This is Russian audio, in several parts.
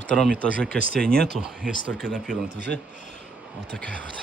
На втором этаже костей нету, есть только на первом этаже. Вот такая вот.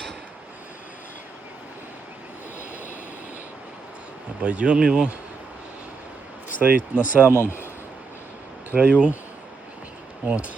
Обойдем его. Стоит на самом краю. Вот.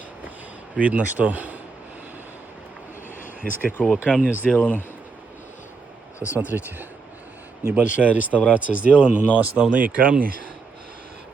Видно, что из какого камня сделано. Посмотрите. Небольшая реставрация сделана, но основные камни.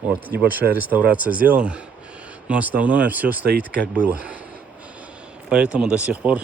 Вот, небольшая реставрация сделана. Но основное все стоит как было. Поэтому до сих пор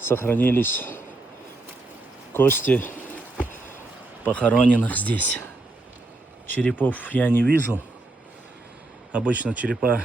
сохранились кости похороненных здесь. Черепов я не вижу. Обычно черепа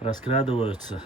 раскрадываются.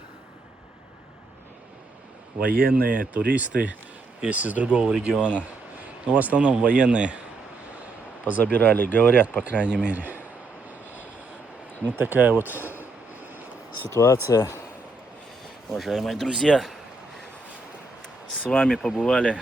Военные, туристы, есть из другого региона. Но в основном военные позабирали, говорят, по крайней мере. Вот такая вот ситуация. Уважаемые друзья, с вами побывали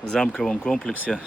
в замковом комплексе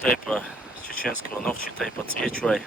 Тайпа чеченского Нохчи Тайпа Цвечуай.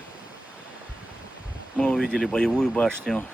Мы увидели боевую башню,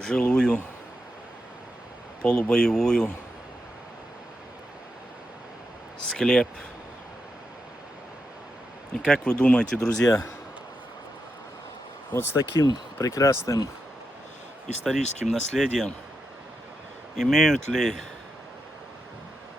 жилую, полубоевую, склеп. И как вы думаете, друзья, вот с таким прекрасным историческим наследием имеют ли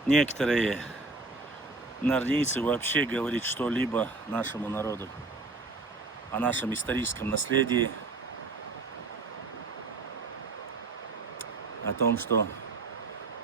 некоторые нарнийцы вообще говорить что-либо нашему народу о нашем историческом наследии, о том, что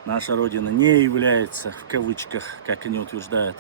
наша Родина не является, в кавычках, как они утверждают,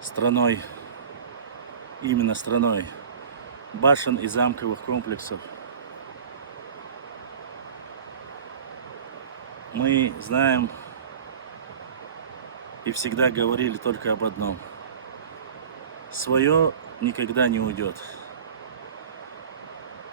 страной, именно страной башен и замковых комплексов. Мы знаем и всегда говорили только об одном. Свое никогда не уйдет.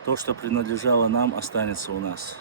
То, что принадлежало нам, останется у нас.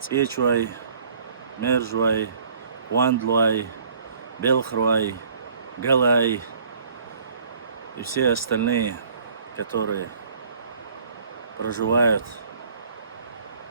Цвечуай, Мержуай, Уандлуай, Белхруай, Галай и все остальные, которые проживают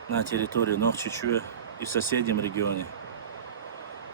на территории Нохчичуя и в соседнем регионе,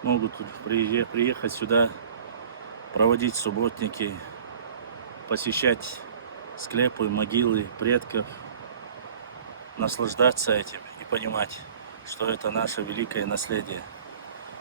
могут приехать сюда, проводить субботники, посещать склепы, могилы предков, наслаждаться этим и понимать, что это наше великое наследие.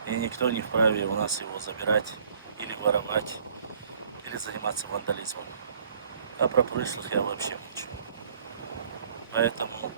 И никто не вправе у нас его забирать или воровать, или заниматься вандализмом. А про прошлых я вообще молчу. Поэтому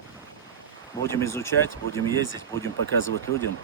будем изучать, будем ездить, будем показывать людям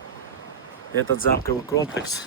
этот замковый комплекс.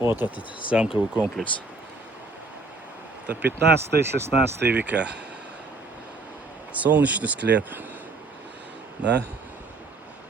Вот этот замковый комплекс. Это 15-16 века. Солнечный склеп. Да?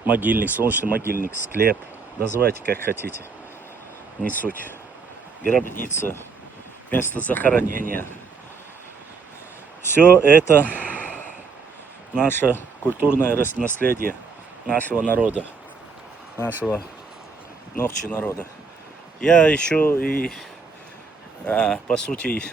Могильник, солнечный могильник, склеп. Называйте как хотите. Не суть. Гробница. Место захоронения. Все это наше культурное наследие нашего народа. Нашего Нохчи народа. Я еще и, по сути,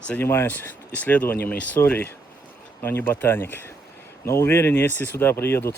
занимаюсь исследованиями истории, но не ботаник. Но уверен, если сюда приедут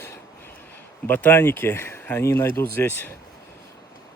ботаники, они найдут здесь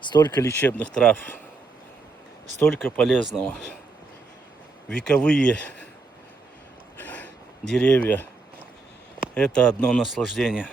столько лечебных трав, столько полезного. Вековые деревья. Это одно наслаждение.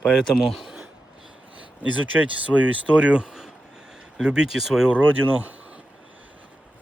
Поэтому изучайте свою историю, любите свою родину,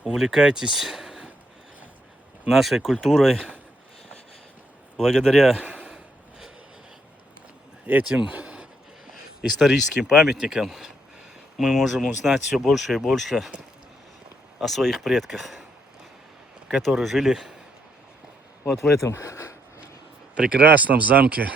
увлекайтесь нашей культурой. Благодаря этим историческим памятникам мы можем узнать все больше и больше о своих предках, которые жили вот в этом прекрасном замке,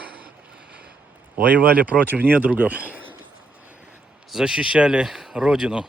воевали против недругов, защищали родину,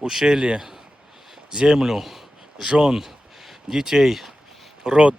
ущелье, землю, жен, детей, род,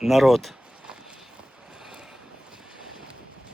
народ.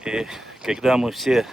И когда мы все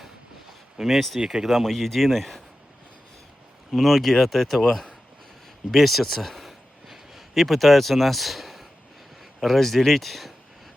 вместе, и когда мы едины, многие от этого бесятся и пытаются нас разделить,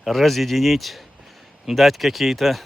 разъединить, дать какие-то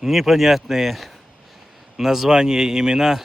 непонятные названия, имена.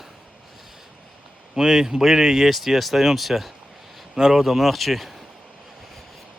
Мы были, есть и остаемся народом Нохчи.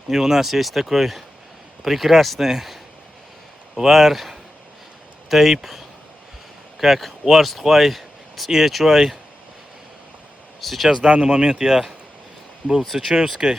И у нас есть такой прекрасный вар, тейп, как Уарстхуай, Цьечуай. Сейчас в данный момент я был в Цечуевской,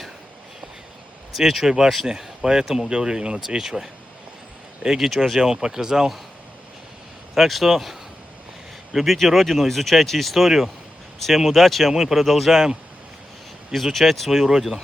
Цьечуай башне, поэтому говорю именно Цьечуай. Эгичуаш я вам показал. Так что любите родину, изучайте историю. Всем удачи, а мы продолжаем изучать свою родину.